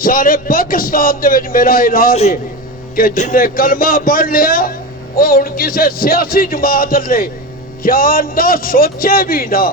सारे पाकिस्तान दे विच मेरा ऐलान है कि जिन्हें कलमा पढ़ लिया वो हुण किसी सियासी जमात अल्ले जान दा सोचे भी ना।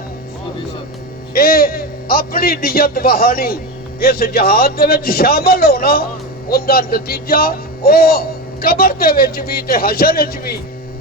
ये अपनी नियत बहानी इस जहाद दे विच शामिल होना उनका नतीजा वो कबर दे विच भी ते हशर विच भी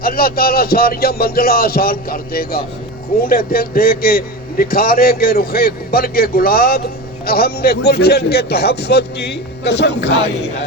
अल्लाह ताला सारियां मंजिलां आसान कर देगा। खून दिल दे के निखारेंगे रुखे बरगे गुलाब, हमने गुलशन के तहफ़्फ़ुज़ की कसम खाई है।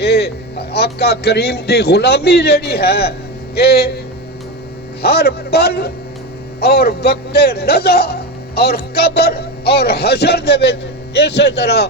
ये आका करीम की गुलामी जेड़ी है ये हर पल और वक्त नज़ा और कबर और हशर दे विच इसे तरह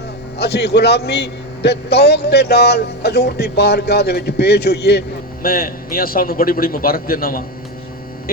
असी गुलामी ते तौक दे नाल हजूर दी बारगाह दे विच पेश होइए। मैं मियाँ साहब नूं बड़ी बड़ी मुबारक देना वा।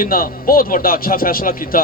इन्हां बहुत वड्डा अच्छा फैसला किया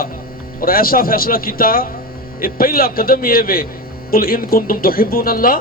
और ऐसा फैसला किया, ये पहला कदम ही है वे कुल इन कुंतुम तुहिब्बूनल्लाह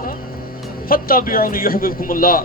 फत्तबिऊनी युहिब्बुकुमुल्लाह।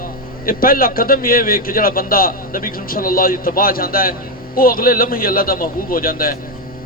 ये पहला कदम ही है वे कि जिहड़ा बंदा नबी करीम सल्लल्लाहु अलैहि वसल्लम तबा जाता है वो अगले लम्हे ही अल्लाह दा महबूब हो जाता है।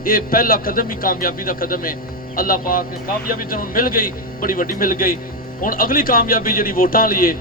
ये पहला कदम ही कामयाबी का कदम है। अल्लाह पाक ने कामयाबी तो मिल गई, बड़ी वड्डी मिल गई। हुण अगली कामयाबी जिहड़ी वोटां लिए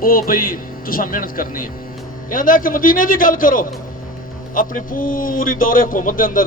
वो बई तुसां मेहनत करनी है। कहंदा कि मदीने दी गल करो, अपनी पूरी दौरे हुकूमत के अंदर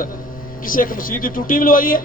किसी एक मसीह की टूटी भी लवाई है,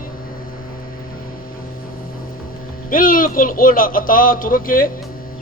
बिल्कुल ओड़ा अता तुर के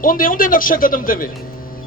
उनके उनके नक्शे कदम ते वे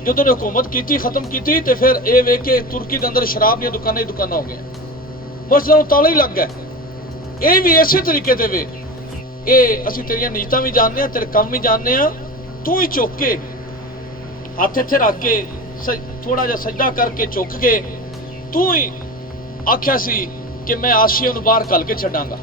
जो ने हुकूमत की खत्म की तो फिर ये वे के तुर्की के अंदर शराब दी दुकानें दुकाना हो गई, मस्जिदां ताले ही लग गए। ये भी इसे तरीके ते वे ये असीं तेरियां नीयतां भी जानने, तेरे काम भी जानने, तू ही चुक के हाथ इत्थे रख के थोड़ा जा सजदा करके चुक के तू ही आख्या सी कि मैं आशिया नूं बाहर घल के छड्डांगा।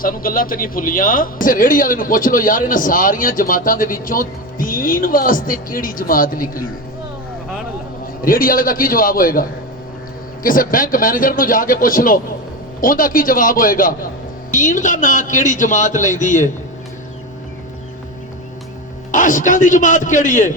सानू गल्लां तेरियां भुलियां। रेहड़ी वाले नूं पुछ लो यार, इन्हां सारियां जमातां दे विचों दीन वास्ते किहड़ी जमात निकली? रेहड़ी वाले दा की जवाब होएगा? किसी बैंक मैनेजर नूं जाके पुछ लो उहदा की जवाब होएगा? दीन दा नां किहड़ी जमात लैंदी है? आशिकां दी जमात किहड़ी है?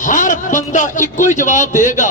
हर बंदा इको ही जवाब देगा,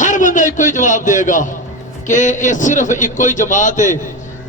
हर बंदा इको ही जवाब देगा कि ये सिर्फ इको ही जमात है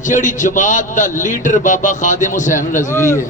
जेड़ी जमात दा लीडर बाबा खादिम हुसैन रज़वी है।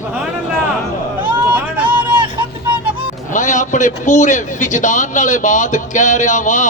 मैं अपने पूरे विजदान नाले बात कह रहा वां,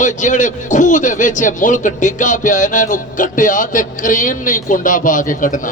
ओए जेड़े खूह दे विच मुल्क डिग्गा पिया है ना, इहनूं कट्टिया ते क्रेन नहीं कुंडा पा के कटना।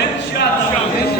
इंशाअल्लाह